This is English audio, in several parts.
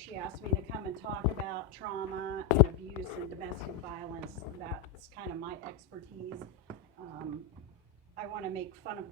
she asked me to come and talk about trauma and abuse and domestic violence. That's kind of my expertise. I want to make fun of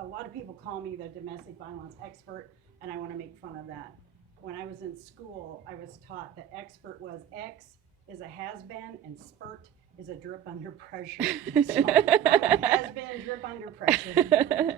a lot of people call me the domestic violence expert, and I want to make fun of that. When I was in school, I was taught that expert was X is a has-been and spurt is a drip under pressure. So I'm a has-been, drip under pressure.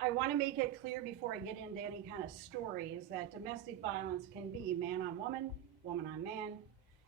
I want to make it clear before I get into any kind of stories that domestic violence can be man on woman, woman on man,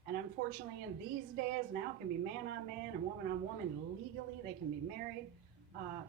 and unfortunately in these days now it can be man on man and woman on woman legally. They can be married.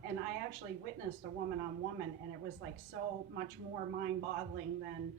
And I actually witnessed a woman on woman, and it was like so much more mind-boggling than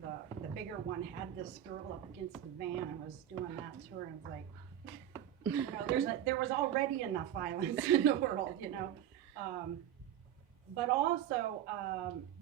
the bigger one had this girl up against the van and was doing that to her, and it's like, you know, there was already enough violence in the world, you know. But also,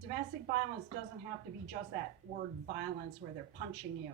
domestic violence doesn't have to be just that word violence where they're punching you.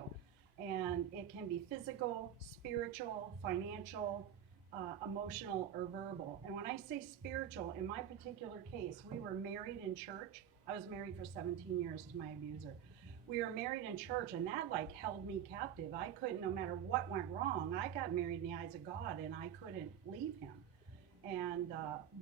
And it can be physical, spiritual, financial, emotional, or verbal. And when I say spiritual, in my particular case, we were married in church. I was married for 17 years to my abuser. We were married in church, and that like held me captive. I couldn't, no matter what went wrong, I got married in the eyes of God, and I couldn't leave him. And,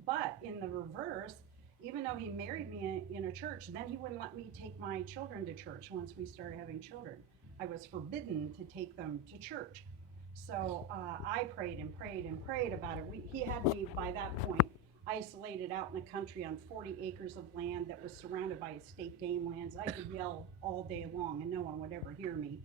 but in the reverse, even though he married me in a church, then he wouldn't let me take my children to church once we started having children. I was forbidden to take them to church. So I prayed and prayed and prayed about it. He had me, by that point, isolated out in the country on 40 acres of land that was surrounded by estate game lands. I could yell all day long and no one would ever hear me.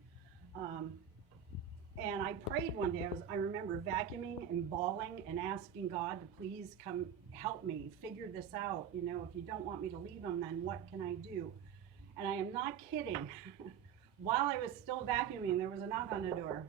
And I prayed one day. I remember vacuuming and bawling and asking God to please come help me figure this out. You know, if you don't want me to leave him, then what can I do? And I am not kidding. While I was still vacuuming, there was a knock on the door.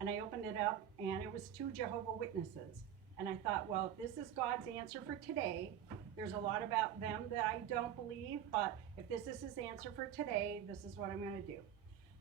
And I opened it up, and it was 2 Jehovah's Witnesses. And I thought, well, if this is God's answer for today, there's a lot about them that I don't believe, but if this is his answer for today, this is what I'm going to do.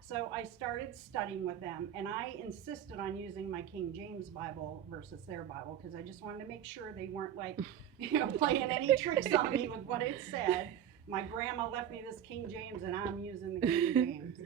So I started studying with them, and I insisted on using my King James Bible versus their Bible, because I just wanted to make sure they weren't like, you know, playing any tricks on me with what it said. My grandma left me this King James, and I'm using the King James.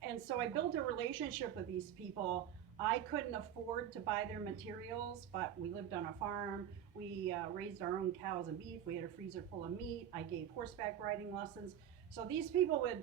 And so I built a relationship with these people. I couldn't afford to buy their materials, but we lived on a farm. We raised our own cows and beef. We had a freezer full of meat. I gave horseback riding lessons. So these people would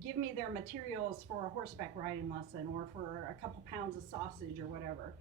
give me their materials for a horseback riding lesson or for a couple pounds of sausage or whatever.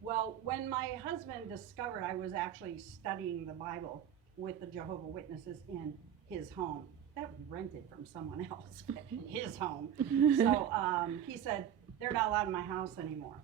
Well, when my husband discovered I was actually studying the Bible with the Jehovah's Witnesses in his home, that we rented from someone else, his home. So he said, they're not allowed in my house anymore.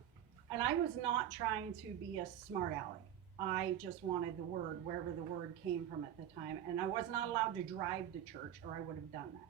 And I was not trying to be a smart aleck. I just wanted the word, wherever the word came from at the time. And I was not allowed to drive to church, or I would have done that.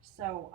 So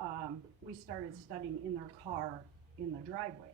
we started studying in their car in the driveway.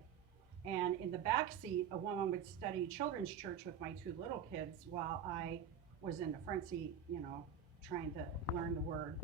And in the back seat, a woman would study children's church with my 2 little kids while I was in the front seat, you know, trying to learn the word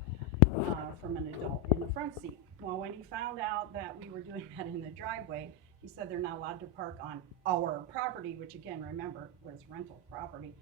from an adult in the front seat. Well, when he found out that we were doing that in the driveway, he said they're not allowed to park on our property, which again, remember, was rental property.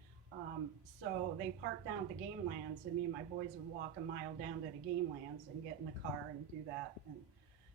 So they parked down at the game lands, and me and my boys would walk a mile down to the game lands and get in the car and do that, and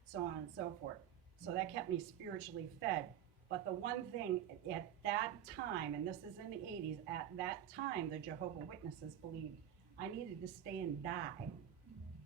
so on and so forth. So that kept me spiritually fed. But the one thing at that time, and this is in the 80s, at that time the Jehovah's Witnesses believed I needed to stay and die,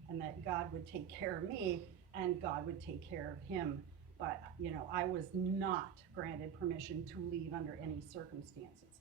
and that God would take care of me and God would take care of him. But, you know, I was not granted permission to leave under any circumstances.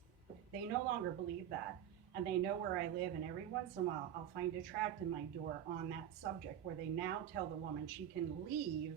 They no longer believe that, and they know where I live, and every once in a while I'll find a tract in my door on that subject where they now tell the woman she can leave,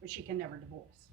but she can never divorce,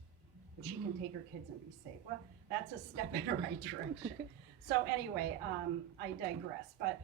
but she can take her kids and be safe. Well, that's a step in the right direction. So anyway, I digress, but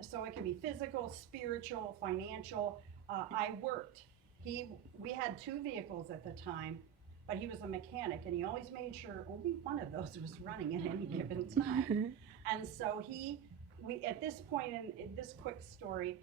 so it can be physical, spiritual, financial. I worked. We had 2 vehicles at the time, but he was a mechanic, and he always made sure only one of those was running at any given time. And so we at this point in this quick story,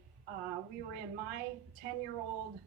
we were in my 10-year-old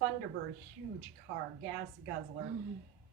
Thunderbird, huge car, gas guzzler,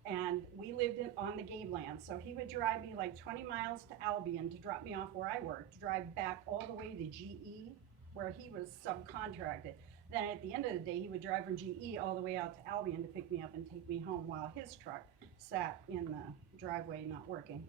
and we lived on the game land. So he would drive me like 20 miles to Albion to drop me off where I worked, to drive back all the way to GE where he was subcontracted. Then at the end of the day, he would drive from GE all the way out to Albion to pick me up and take me home while his truck sat in the driveway not working.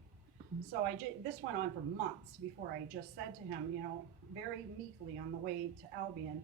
So this went on for months before I just said to him, you know, very meekly on the way to Albion,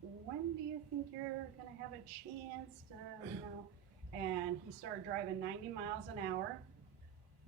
when do you think you're gonna have a chance to, you know? And he started driving 90 miles an hour.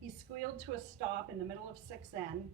He squealed to a stop in the middle of 6N.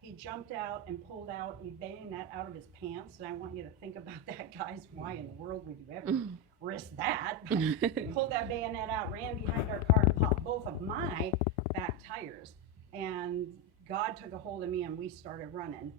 He jumped out and pulled out a bayonet out of his pants. And I want you to think about that, guys. Why in the world would you ever risk that? He pulled that bayonet out, ran behind our car, and popped both of my back tires. And God took a hold of me, and we started running.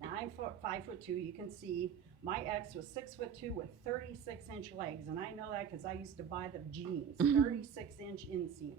Now, I'm 5'2", you can see. My ex was 6'2" with 36-inch legs. And I know that because I used to buy the jeans, 36-inch inseam.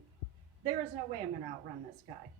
There is no way I'm going to outrun this guy.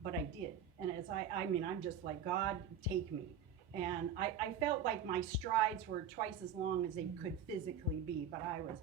But I did. And as I'm just like, God, take me. And I felt like my strides were twice as long as they could physically be, but I was.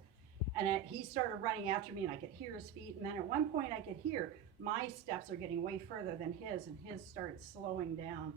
And he started running after me, and I could hear his feet. And then at one point I could hear my steps are getting way further than his, and his started slowing down.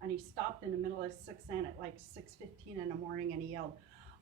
And he stopped in the middle of 6N at like 6:15 in the morning, and he yelled,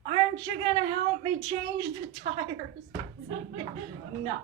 "Aren't you gonna help me change the tires?" No.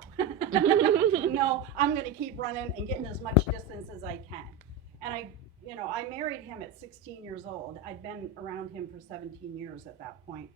No, I'm gonna keep running and getting as much distance as I can. And I married him at 16 years old. I'd been around him for 17 years at that point.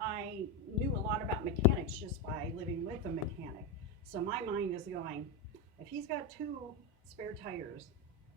I knew a lot about mechanics just by living with a mechanic. So my mind is going, if he's got 2 spare tires,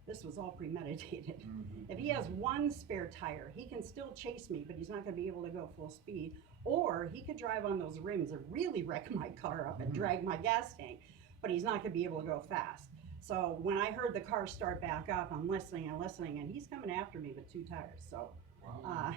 this was all premeditated. If he has 1 spare tire, he can still chase me, but he's not going to be able to go full speed. Or he could drive on those rims and really wreck my car up and drag my gas tank, but he's not going to be able to go fast. So when I heard the car start back up, I'm listening, and he's coming after me with 2 tires. So,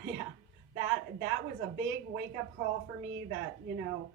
yeah, that was a big wake-up call for me that, you know,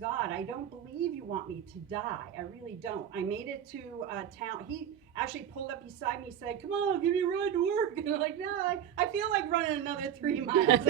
God, I don't believe you want me to die. I really don't. I made it to town. He actually pulled up beside me, said, "Come on, give me a ride to work." And I'm like, "No, I feel like running another 3 miles."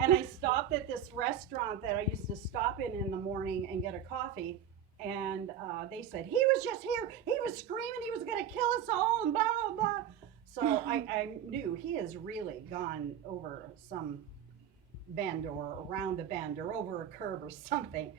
And I stopped at this restaurant that I used to stop in the morning and get a coffee. And they said, "He was just here. He was screaming he was going to kill us all and blah, blah, blah." So I knew he has really gone over some bend or around a bend or over a curb or something.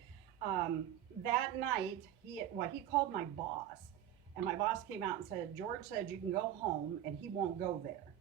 That night, he called my boss. And my boss came out and said, "George said you can go home and he won't go there."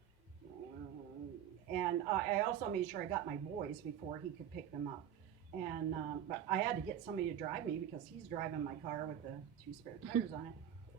And I also made sure I got my boys before he could pick them up. And but I had to get somebody to drive me because he's driving my car with the 2 spare tires on it.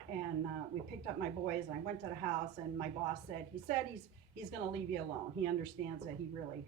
And we picked up my boys, and I went to the house, and my boss said he's going to leave you alone. He understands that he really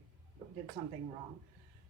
did something wrong.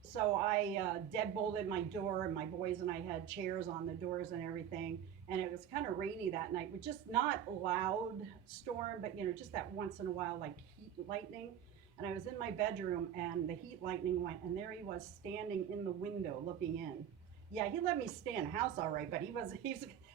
So I deadbolted my door, and my boys and I had chairs on the doors and everything. And it was kind of rainy that night, with just not loud storm, but you know, just that once in a while like heat lightning. And I was in my bedroom, and the heat lightning went, and there he was standing in the window looking in. Yeah, he let me stay in the house all right, but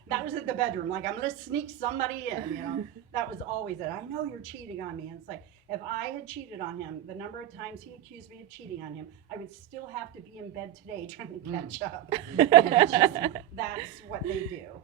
that was at the bedroom. Like, I'm gonna sneak somebody in, you know. That was always it. I know you're cheating on me. And it's like, if I had cheated on him, the number of times he accused me of cheating on him, I would still have to be in bed today trying to catch up. It's just, that's what they do.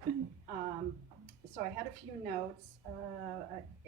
So I had a few notes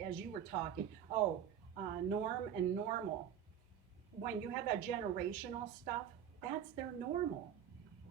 as you were talking. Norm and normal. When you have that generational stuff, that's their normal.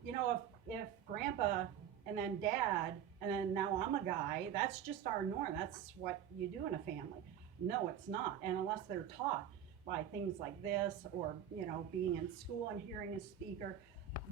You know, if grandpa and then dad and then now I'm a guy, that's just our norm. That's what you do in a family. No, it's not. And unless they're taught by things like this, or, you know, being in school and hearing a speaker,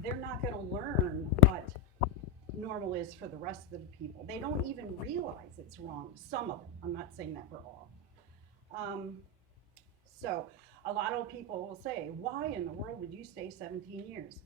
they're not going to learn what normal is for the rest of the people. They don't even realize it's wrong. Some of them. I'm not saying that for all. So a lot of people will say, "Why in the world would you stay 17 years?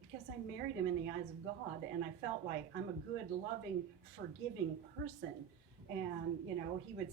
Because I married him in the eyes of God, and I felt like I'm a good, loving, forgiving person." And, you know, he would,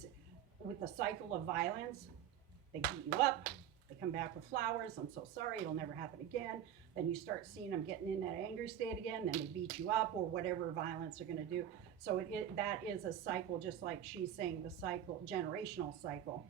with the cycle of violence, they beat you up, they come back with flowers, "I'm so sorry, it'll never happen again." Then you start seeing them getting in that angry state again, then they beat you up, or whatever violence they're going to do. So that is a cycle, just like she's saying, the cycle, generational cycle.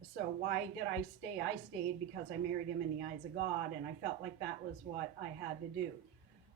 So why did I stay? I stayed because I married him in the eyes of God, and I felt like that was what I had to do.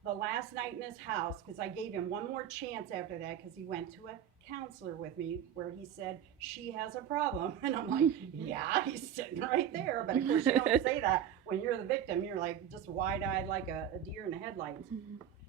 The last night in his house, because I gave him one more chance after that, because he went to a counselor with me where he said she has a problem, and I'm like, yeah, he's sitting right there. But of course you don't say that when you're the victim. You're like just wide-eyed like a deer in the headlights.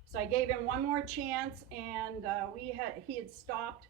So I gave him one more chance, and he had stopped.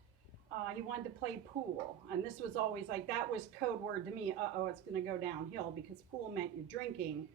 He wanted to play pool, and this was always like, that was code word to me. It's going to go downhill, because pool meant you're drinking.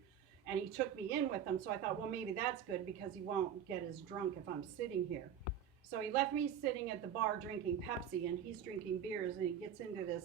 And he took me in with him, so I thought, well, maybe that's good, because he won't get as drunk if I'm sitting here. So he left me sitting at the bar drinking Pepsi, and he's drinking beers, and he gets into this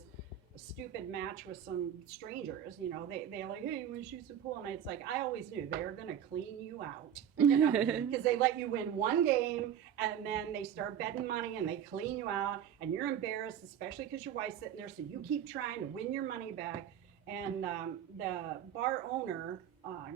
stupid match with some strangers. They're like, hey, you want to shoot some pool? And it's like, I always knew they were going to clean you out, because they let you win one game, and then they start betting money, and they clean you out, and you're embarrassed, especially because your wife's sitting there, so you keep trying to win your money back. And the bar owner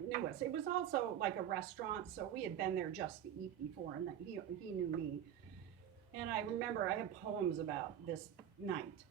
knew us. It was also like a restaurant, so we had been there just to eat before, and he knew me. And I remember I have poems about this night.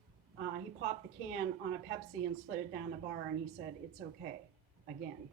He popped the can on a Pepsi and slid it down the bar, and he said, it's okay, again.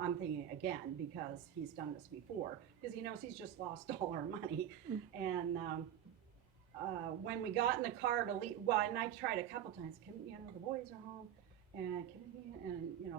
I'm thinking again, because he's done this before, because he knows he's just lost all our money. And when we got in the car to leave, and I tried a couple times, the boys are home, and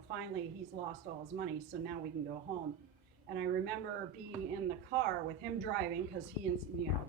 finally he's lost all his money, so now we can go home. And I remember being in the car with him driving, because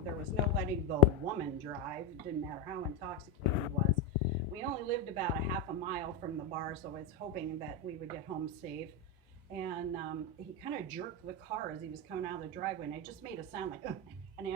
there was no letting the woman drive. It didn't matter how intoxicated he was. We only lived about a half a mile from the bar, so I was hoping that we would get home safe. And he kind of jerked the car as he was coming out of the driveway, and it just made a sound like, and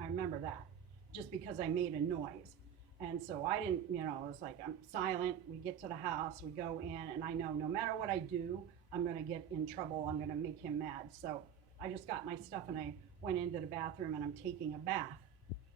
I remember that, just because I made a noise. And so I didn't, it was like, I'm silent. We get to the house, we go in, and I know no matter what I do, I'm going to get in trouble. I'm going to make him mad. So I just got my stuff, and I went into the bathroom, and I'm taking a bath.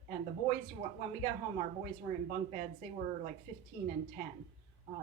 And the boys, when we got home, our boys were in bunk beds. They were like 15 and 10.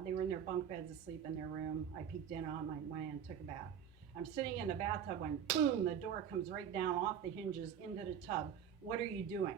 They were in their bunk beds asleep in their room. I peeked in on them. I went in and took a bath. I'm sitting in the bathtub when, boom, the door comes right down off the hinges into the tub. What are you doing?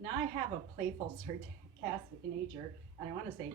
Now I have a playful, sarcastic nature, and I want to say,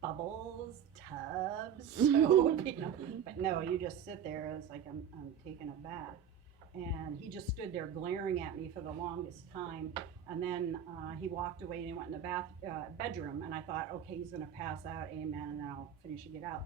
bubbles, tubs, soap, but no, you just sit there. It's like I'm taking a bath. And he just stood there glaring at me for the longest time. And then he walked away and he went in the bedroom, and I thought, okay, he's going to pass out, amen, and then I'll finish and get out.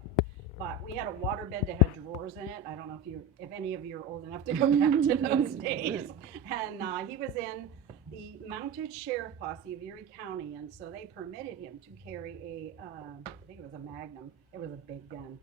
But we had a waterbed that had drawers in it. I don't know if any of you are old enough to go back to those days. And he was in the Mounted Sheriff Posse of Erie County, and so they permitted him to carry I think it was a Magnum. It was a big gun.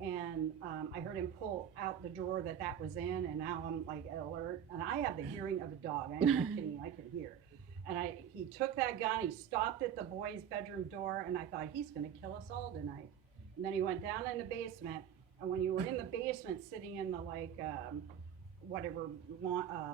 And I heard him pull out the drawer that was in, and now I'm like alert. And I have the hearing of a dog. I'm not kidding you, I can hear. And he took that gun, he stopped at the boys' bedroom door, and I thought, he's going to kill us all tonight. And then he went down in the basement, and when you were in the basement sitting in the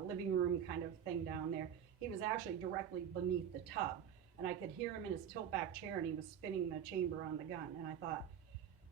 living room kind of thing down there, he was actually directly beneath the tub. And I could hear him in his tilt-back chair, and he was spinning the chamber on the gun. And I thought,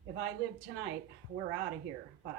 if I live tonight, we're out of here. But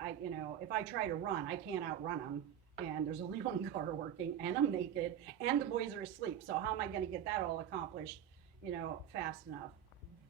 if I try to run, I can't outrun him. And there's only one car working, and I'm naked, and the boys are asleep. So how am I going to get that all accomplished, fast enough?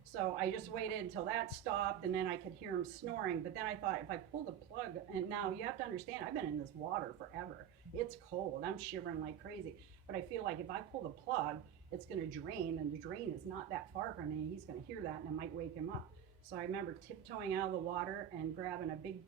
So I just waited until that stopped, and then I could hear him snoring. But then I thought, if I pull the plug, and now you have to understand, I've been in this water forever. It's cold. I'm shivering like crazy. But I feel like if I pull the plug, it's going to drain, and the drain is not that far from me. He's going to hear that, and it might wake him up. So I remember tiptoeing out of the water and grabbing a big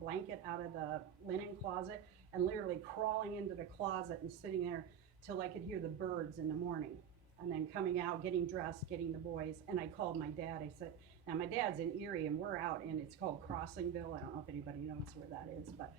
blanket out of the linen closet and literally crawling into the closet and sitting there till I could hear the birds in the morning. And then coming out, getting dressed, getting the boys. And I called my dad. I said, now my dad's in Erie, and we're out, and it's called Crossingville. I don't know if anybody knows where that is, but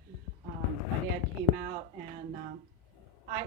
my dad came out, and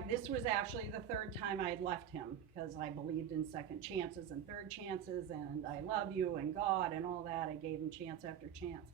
this was actually the third time I had left him, because I believed in second chances and third chances, and I love you and God and all that. I gave him chance after chance.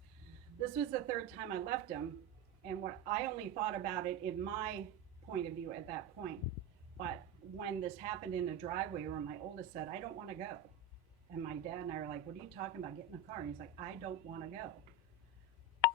This was the third time I left him, and what I only thought about it in my point of view at that point. But when this happened in the driveway where my oldest said, I don't want to go. And my dad and I were like, what are you talking about? Get in the car. And he's like, I don't want to go.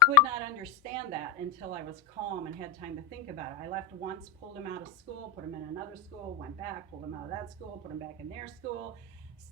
Could not understand that until I was calm and had time to think about it. I left once, pulled him out of school, put him in another school, went back, pulled him out of that school, put him back in their school,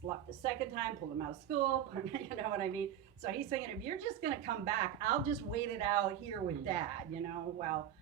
left the second time, pulled him out of school, you know what I mean? So he's thinking, if you're just going to come back, I'll just wait it out here with Dad, Well,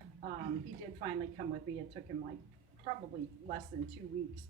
he did finally come with me. It took him like probably less than 2 weeks.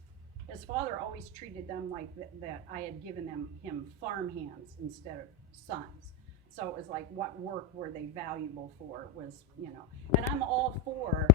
his father always treated them like that I had given him farm hands instead of sons. So it was like, what work were they valuable for was, and I'm all for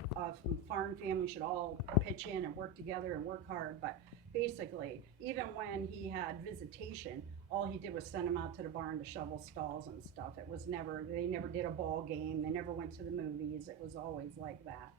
farm families should all pitch in and work together and work hard, but basically, even when he had visitation, all he did was send them out to the barn to shovel stalls and stuff. It was never, they never did a ball game, they never went to the movies, it was always like that.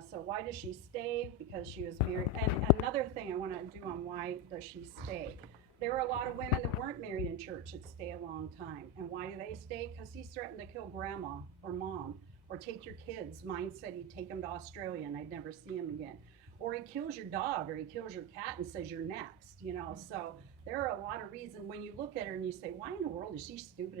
So why does she stay? Because she was married. And another thing I want to do on why does she stay. There are a lot of women that weren't married in church that stay a long time. And why do they stay? Because he's threatened to kill grandma or mom, or take your kids. Mine said he'd take them to Australia and I'd never see him again. Or he kills your dog, or he kills your cat and says you're next, So there are a lot of reasons when you look at her and you say, why in the world is she stupid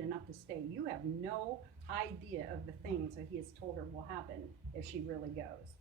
enough to stay? You have no idea of the things that he has told her will happen if she really goes.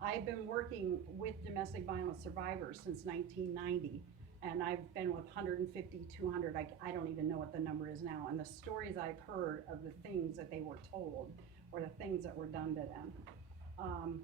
I've been working with domestic violence survivors since 1990, and I've been with 150, 200, I don't even know what the number is now, and the stories I've heard of the things that they were told or the things that were done to them.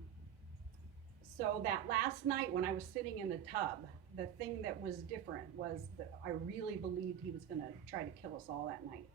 So that last night when I was sitting in the tub, the thing that was different was that I really believed he was going to try to kill us all that night.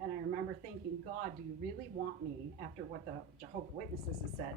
And I remember thinking, God, do you really want me, after what the Jehovah's Witnesses have said,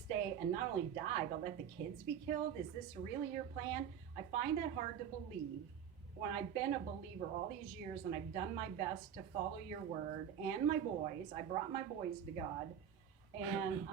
stay and not only die, but let the kids be killed? Is this really your plan? I find that hard to believe when I've been a believer all these years and I've done my best to follow your word, and my boys. I brought my boys to God. And,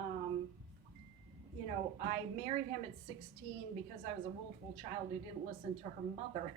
I married him at 16 because I was a willful child who didn't listen to her mother.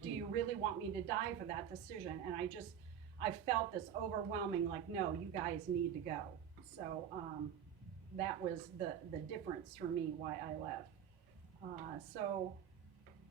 Do you really want me to die for that decision? And I felt this overwhelming, like, no, you guys need to go. So that was the difference for me why I left. So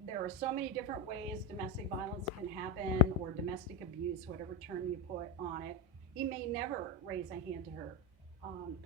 there are so many different ways domestic violence can happen, or domestic abuse, whatever term you put on it. He may never raise a hand to her.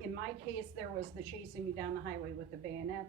In my case, there was the chasing me down the highway with the bayonet.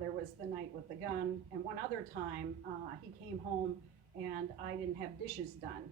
There was the night with the gun. And one other time, he came home and I didn't have dishes done.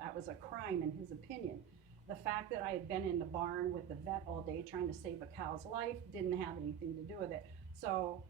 That was a crime in his opinion. The fact that I had been in the barn with the vet all day trying to save a cow's life didn't have anything to do with it. So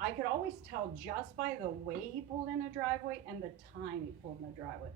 I could always tell just by the way he pulled in a driveway and the time he pulled in the driveway.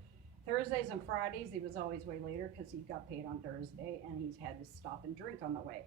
Thursdays and Fridays, he was always way later because he got paid on Thursday and he's had to stop and drink on the way.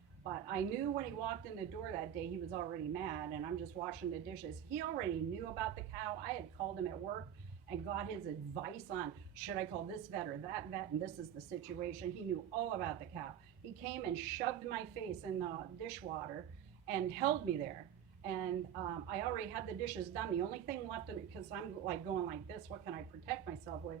But I knew when he walked in the door that day, he was already mad, and I'm just washing the dishes. He already knew about the cow. I had called him at work and got his advice on, should I call this vet or that vet, and this is the situation. He knew all about the cow. He came and shoved my face in the dishwater and held me there. And I already had the dishes done. The only thing left in it, because I'm like going like this, what can I protect myself with?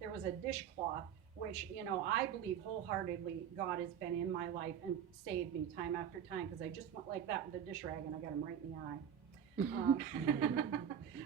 There was a dishcloth, which, I believe wholeheartedly God has been in my life and saved me time after time, because I just went like that with the dish rag and I got him right in the eye.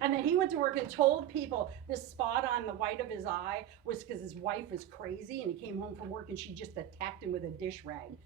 And then he went to work and told people this spot on the white of his eye was because his wife was crazy, and he came home from work and she just attacked him with a dish rag.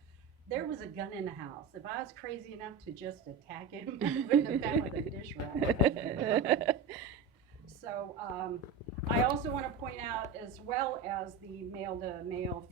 There was a gun in the house. If I was crazy enough to just attack him, I wouldn't have been with a dish rag. So I also want to point out, as well as the male to male,